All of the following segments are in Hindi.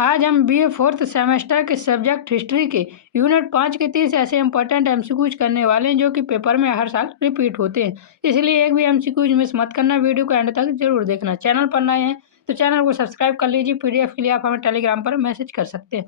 आज हम बीए फोर्थ सेमेस्टर के सब्जेक्ट हिस्ट्री के यूनिट 5 के 30 ऐसे इंपॉर्टेंट एमसीक्यूज करने वाले हैं जो कि पेपर में हर साल रिपीट होते हैं। इसलिए एक भी एमसीक्यूज मिस मत करना, वीडियो को एंड तक जरूर देखना। चैनल पर नए हैं तो चैनल को सब्सक्राइब कर लीजिए। पीडीएफ के लिए आप हमें टेलीग्राम पर मैसेज कर सकते हैं।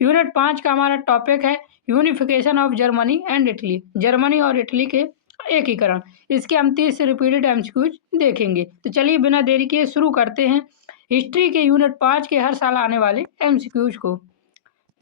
यूनिट 5 का हमारा टॉपिक है unification of Germany and Italy, Germany और इटली के एकीकरण। इसके हम 30 रिपीटेड एमसीक्यूज देखेंगे। तो चलिए बिना देरी किए शुरू करते हैं हिस्ट्री के यूनिट 5 के हर साल आने वाले एमसीक्यूज को।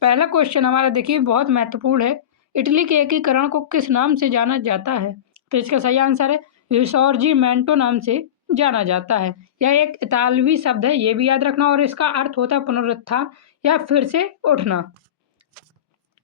पहला क्वेश्चन हमारा देखिए बहुत महत्वपूर्ण है। इटली के एकीकरण को किस नाम से जाना जाता है? तो इसका सही आंसर है रिसॉर्जिमेंटो नाम से जाना जाता है। यह एक इतालवी शब्द है, ये भी याद रखना, और इसका अर्थ होता है पुनरुत्थान या फिर से उठना।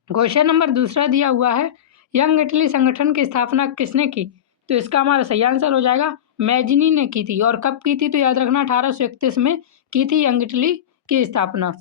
क्वेश्चन नंबर दूसरा दिया हुआ है यंग इटली संगठन की स्थापना किसने की? तो इसका हमारा सही आंसर हो जाएगा मैजिनी ने की थी। और कब की थी? तो याद रखना 1831 में की थी यंग इटली की स्थापना।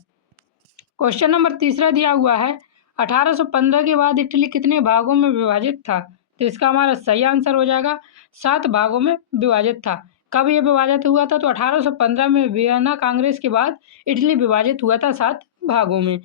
क्वेश्चन नंबर तीसरा दिया हुआ है 1815 के बाद इटली कितने भागों में विभाजित था? तो इसका हमारा सही आंसर हो जाएगा 7 भागों में विभाजित था। कब ये विभाजित हुआ था? तो 1815 में वियना कांग्रेस के बाद इटली विभाजित हुआ था 7 भागों में।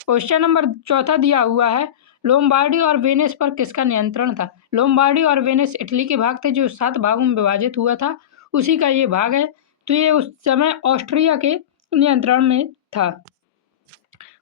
क्वेश्चन नंबर चौथा दिया हुआ है लोम्बार्डी और वेनिस पर किसका नियंत्रण था? लोम्बार्डी और वेनिस इटली के भाग थे जो 7 भागों में विभाजित हुआ था, उसी का ये भाग है। तो ये उस समय ऑस्ट्रिया के नियंत्रण में था।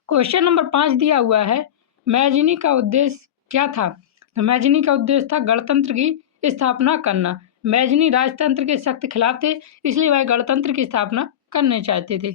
क्वेश्चन नंबर 5 दिया हुआ है मैजिनी का उद्देश्य क्या था? तो मैजिनी का उद्देश्य था गणतंत्र की स्थापना करना। मैजिनी राजतंत्र के सख्त खिलाफ थे, इसलिए वह गणतंत्र की स्थापना करना चाहते थे।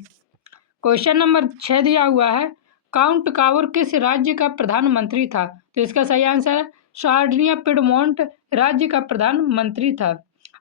क्वेश्चन नंबर 6 दिया हुआ है काउंट कावर किस राज्य का प्रधानमंत्री था? तो इसका सही आंसर है सार्डिनिया पिडमोंट राज्य का प्रधानमंत्री था।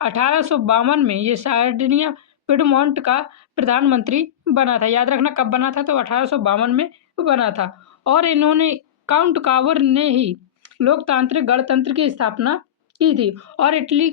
1852 में ये सार्डिनिया पिडमोंट का प्रधानमंत्री बना था। याद रखना कब बना था? तो 1852 में बना था। और इन्होंने काउंट कावर ने ही लोकतांत्रिक गणतंत्र की स्थापना की थी और इटली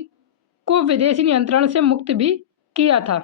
को विदेशी नियंत्रण से मुक्त भी किया था।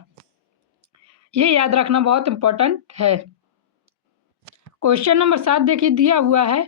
ये याद रखना बहुत इंपॉर्टेंट है। क्वेश्चन नंबर 7 देखिए दिया हुआ है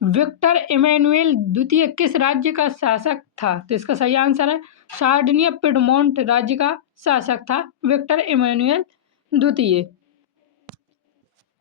विक्टर इमैनुएल द्वितीय किस राज्य का शासक था? तो इसका सही आंसर है सार्डिनिया पिडमोंट राज्य का शासक था विक्टर इमैनुएल द्वितीय।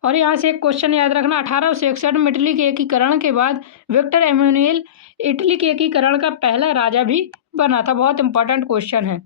और यहाँ से एक क्वेश्चन याद रखना 1861 में इटली के एकीकरण के बाद विक्टर इमैनुएल इटली के एकीकरण का पहला राजा भी बना था। बहुत इंपॉर्टेंट क्वेश्चन है।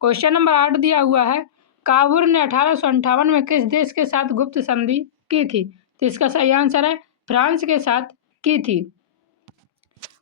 क्वेश्चन नंबर 8 दिया हुआ है काबूल ने 1858 में किस देश के साथ गुप्त संधि की थी? तो इसका सही आंसर है फ्रांस के साथ की थी।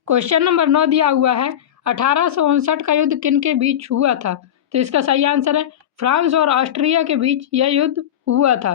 क्वेश्चन नंबर 9 दिया हुआ है 1859 का युद्ध किन के बीच हुआ था? तो इसका सही आंसर है फ्रांस और ऑस्ट्रिया के बीच यह युद्ध हुआ था।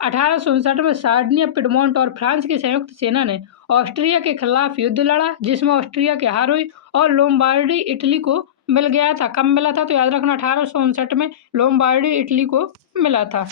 1859 में सार्डिनिया पिडमोंट और फ्रांस की संयुक्त सेना ने ऑस्ट्रिया के खिलाफ युद्ध लड़ा, जिसमें ऑस्ट्रिया की हार हुई और लोम्बार्डी इटली को मिल गया था। कब मिला था? तो याद रखना 1859 में लोम्बार्डी इटली को मिला था।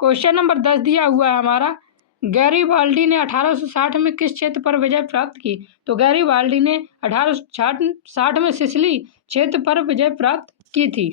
क्वेश्चन नंबर 10 दिया हुआ है हमारा गैरीबाल्डी ने 1860 में किस क्षेत्र पर विजय प्राप्त की? तो गैरीबाल्डी ने 1860 में सिसिली क्षेत्र पर विजय प्राप्त की थी।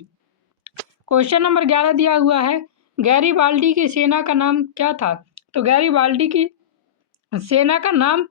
क्वेश्चन नंबर 11 दिया हुआ है गैरीबाल्डी की सेना का नाम क्या था? तो गैरीबाल्डी की सेना का नाम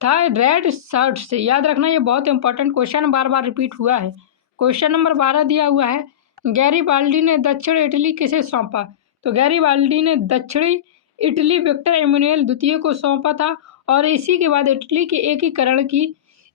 था रेड शर्ट्स। याद रखना ये बहुत इंपॉर्टेंट क्वेश्चन बार बार रिपीट हुआ है। क्वेश्चन नंबर 12 दिया हुआ है गैरीबाल्डी ने दक्षिण इटली किसे सौंपा? तो गैरीबाल्डी ने दक्षिणी इटली विक्टर इमैनुएल द्वितीय को सौंपा था और इसी के बाद इटली के एकीकरण की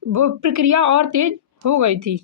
प्रक्रिया और तेज हो गई थी।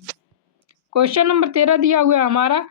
क्वेश्चन नंबर 13 दिया हुआ है हमारा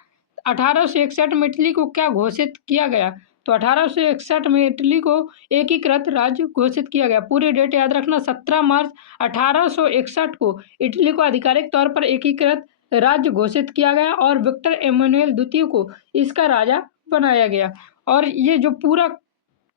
1861 में इटली को क्या घोषित किया गया? तो 1861 में इटली को एकीकृत राज्य घोषित किया गया। पूरी डेट याद रखना 17 मार्च 1861 को इटली को आधिकारिक तौर पर एकीकृत राज्य घोषित किया गया और विक्टर इमैनुएल द्वितीय को इसका राजा बनाया गया। और ये जो पूरा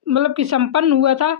मतलब कि संपन्न हुआ था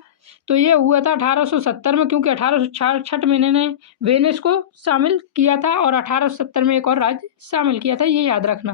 तो ये हुआ था 1870 में, क्योंकि 1866 में इन्होंने वेनिस को शामिल किया था और 1870 में एक और राज्य शामिल किया था। ये याद रखना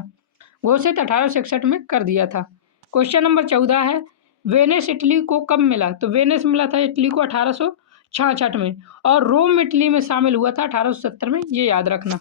घोषित 1861 में कर दिया था। क्वेश्चन नंबर 14 है वेनिस इटली को कब मिला? तो वेनिस मिला था इटली को 1866 में और रोम इटली में शामिल हुआ था 1870 में। ये याद रखना।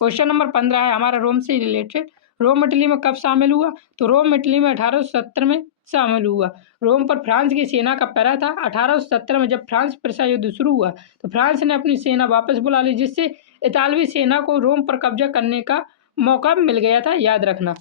क्वेश्चन नंबर 15 है हमारा रोम से रिलेटेड रोम इटली में कब शामिल हुआ? तो रोम इटली में 1870 में शामिल हुआ। रोम पर फ्रांस की सेना का पहरा था। 1870 में जब फ्रांस प्रसा युद्ध शुरू हुआ तो फ्रांस ने अपनी सेना वापस बुला ली, जिससे इतालवी सेना को रोम पर कब्जा करने का मौका मिल गया था। याद रखना।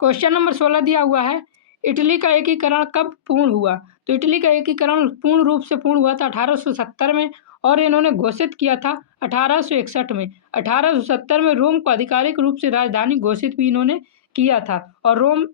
क्वेश्चन नंबर 16 दिया हुआ है इटली का एकीकरण कब पूर्ण हुआ? तो इटली का एकीकरण पूर्ण रूप से पूर्ण हुआ था 1870 में और इन्होंने घोषित किया था 1861 में। 1870 में रोम को आधिकारिक रूप से राजधानी घोषित भी इन्होंने किया था और रोम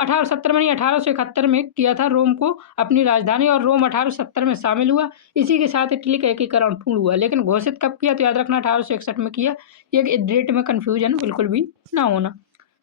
1870 में नहीं 1871 में किया था रोम को अपनी राजधानी, और रोम 1870 में शामिल हुआ। इसी के साथ इटली का एकीकरण पूर्ण हुआ, लेकिन घोषित कब किया तो याद रखना 1861 में किया। ये डेट में कन्फ्यूजन बिल्कुल भी ना होना।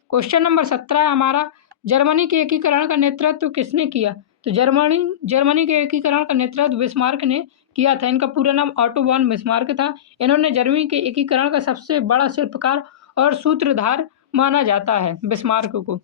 क्वेश्चन नंबर 17 है हमारा, जर्मनी के एकीकरण का नेतृत्व किसने किया? तो जर्मनी के एकीकरण का नेतृत्व बिस्मार्क ने किया था। इनका पूरा नाम ऑटो वॉन बिस्मार्क था। इन्होंने जर्मनी के एकीकरण का सबसे बड़ा शिल्पकार और सूत्रधार माना जाता है बिस्मार्क को।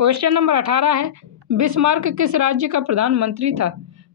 क्वेश्चन नंबर 18 है, बिस्मार्क किस राज्य का प्रधानमंत्री था?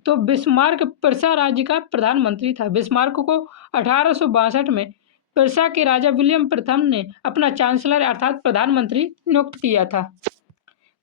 तो बिस्मार्क पिरसा राज्य का प्रधानमंत्री था। बिस्मार्क को 1862 में पिरसा के राजा विलियम प्रथम ने अपना चांसलर अर्थात प्रधानमंत्री नियुक्त किया था।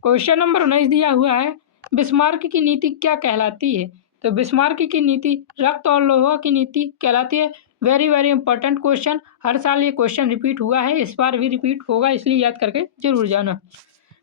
क्वेश्चन नंबर 19 दिया हुआ है, बिस्मार्क की नीति क्या कहलाती है? तो बिस्मार्क की नीति रक्त और लोहा की नीति कहलाती है। वेरी वेरी इंपॉर्टेंट क्वेश्चन, हर साल ये क्वेश्चन रिपीट हुआ है, इस बार भी रिपीट होगा, इसलिए याद करके जरूर जाना।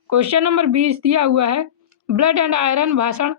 क्वेश्चन नंबर 20 दिया हुआ है, ब्लड एंड आयरन भाषण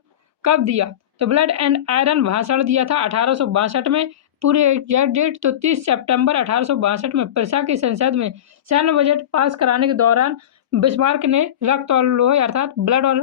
कब दिया? तो ब्लड एंड आयरन भाषण दिया था 1862 में। पूरे एग्जैक्ट डेट तो 30 सितंबर 1862 में पिरसा की संसद में सैन्य बजट पास कराने के दौरान बिस्मार्क ने रक्त और लोहे अर्थात ब्लड और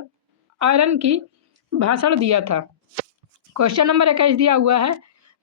आयरन की भाषण दिया था। क्वेश्चन नंबर 21 दिया हुआ है,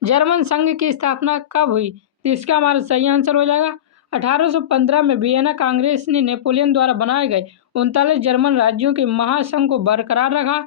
जर्मन संघ की स्थापना कब हुई? तो इसका हमारा सही आंसर हो जाएगा 1815 में वियना कांग्रेस ने नेपोलियन द्वारा बनाए गए 39 जर्मन राज्यों के महासंघ को बरकरार रखा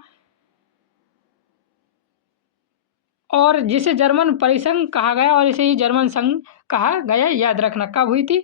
और जिसे जर्मन परिसंघ कहा गया और इसे ही जर्मन संघ कहा गया। याद रखना कब हुई थी?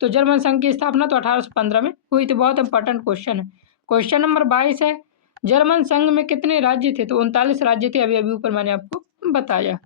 तो जर्मन संघ की स्थापना तो 1815 में हुई थी। बहुत इंपॉर्टेंट क्वेश्चन है। क्वेश्चन नंबर 22 है, जर्मन संघ में कितने राज्य थे? तो 39 राज्य थे, अभी अभी ऊपर मैंने आपको बताया।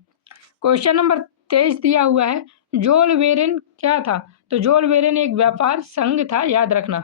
क्वेश्चन नंबर 23 दिया हुआ है, जोल वेरेन क्या था? तो जोल वेरेन एक व्यापार संघ था, याद रखना।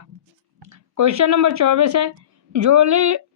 क्वेश्चन नंबर 24 है, जोल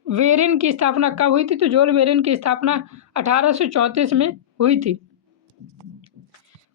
वेरेन की स्थापना कब हुई थी? तो जोल वेरेन की स्थापना 1834 में हुई थी।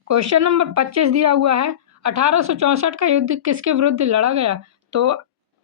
क्वेश्चन नंबर 25 दिया हुआ है, 1864 का युद्ध किसके विरुद्ध लड़ा गया? तो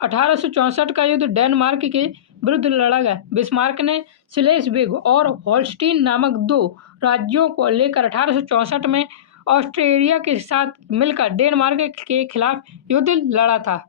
1864 का युद्ध डेनमार्क के विरुद्ध लड़ा गया। बिस्मार्क ने स्लेस्विग और होल्स्टीन नामक 2 राज्यों को लेकर 1864 में ऑस्ट्रेलिया के साथ मिलकर डेनमार्क के खिलाफ युद्ध लड़ा था।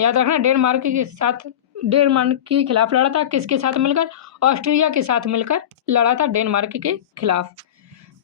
याद रखना, डेनमार्क के खिलाफ लड़ा था। किसके साथ मिलकर? ऑस्ट्रेलिया के साथ मिलकर लड़ा था डेनमार्क के खिलाफ।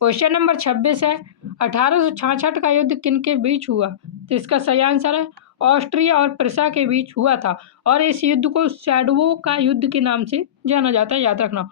क्वेश्चन नंबर 26 है, 1866 का युद्ध किनके बीच हुआ? तो इसका सही आंसर है ऑस्ट्रिया और प्रिसा के बीच हुआ था और इस युद्ध को सैडवो का युद्ध के नाम से जाना जाता है। याद रखना,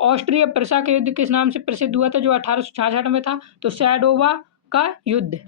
ऑस्ट्रिया प्रिसा का युद्ध किस नाम से प्रसिद्ध हुआ था जो 1866 में था? तो सैडोवा का युद्ध।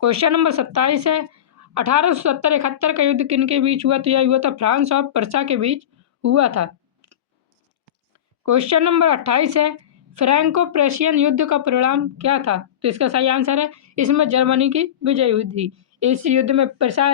क्वेश्चन नंबर 27 है, 1870-71 का युद्ध किनके बीच हुआ? तो यह हुआ था फ्रांस और प्रिसा के बीच हुआ था। क्वेश्चन नंबर 28 है, फ्रैंको प्रेशियन युद्ध का परिणाम क्या था? तो इसका सही आंसर है, इसमें जर्मनी की विजय हुई थी। इस युद्ध में प्रिसा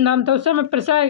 नाम था उस समय, प्रिसा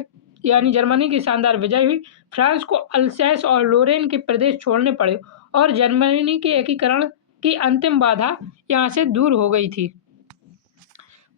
यानी जर्मनी की शानदार विजय हुई। फ्रांस को अल्सैस और लोरेन के प्रदेश छोड़ने पड़े और जर्मनी के एकीकरण की अंतिम बाधा यहाँ से दूर हो गई थी।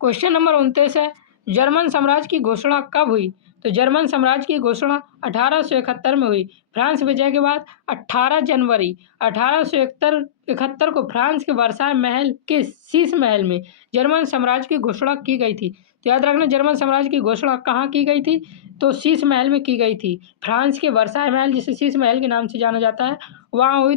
क्वेश्चन नंबर 29 है, जर्मन साम्राज्य की घोषणा कब हुई? तो जर्मन साम्राज्य की घोषणा 1871 में हुई। फ्रांस विजय के बाद 18 जनवरी 1871 को फ्रांस के वर्साय महल के शीश महल में जर्मन साम्राज्य की घोषणा की गई थी। तो याद रखना, जर्मन साम्राज्य की घोषणा कहाँ की गई थी? तो शीश महल में की गई थी। फ्रांस के वर्साय महल, जिसे शीश महल के नाम से जाना जाता है, वहाँ हुई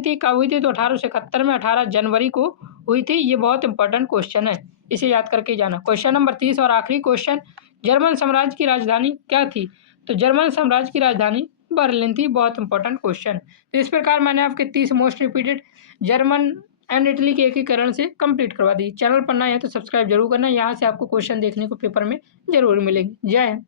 थी। कब हुई थी? तो 1871 में 18 जनवरी को हुई थी। ये बहुत इंपॉर्टेंट क्वेश्चन है, इसे याद करके जाना। क्वेश्चन नंबर 30 और आखिरी क्वेश्चन, जर्मन साम्राज्य की राजधानी क्या थी? तो जर्मन साम्राज्य की राजधानी बर्लिन थी। बहुत इंपॉर्टेंट क्वेश्चन। तो इस प्रकार मैंने आपके 30 most repeated German and Italy के एकीकरण से कंप्लीट करवा दी। चैनल पर नए हैं तो सब्सक्राइब जरूर करना, यहाँ से आपको क्वेश्चन देखने को पेपर में जरूर मिलेंगे। जय हिंद,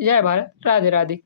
जय भारत, राधे राधे।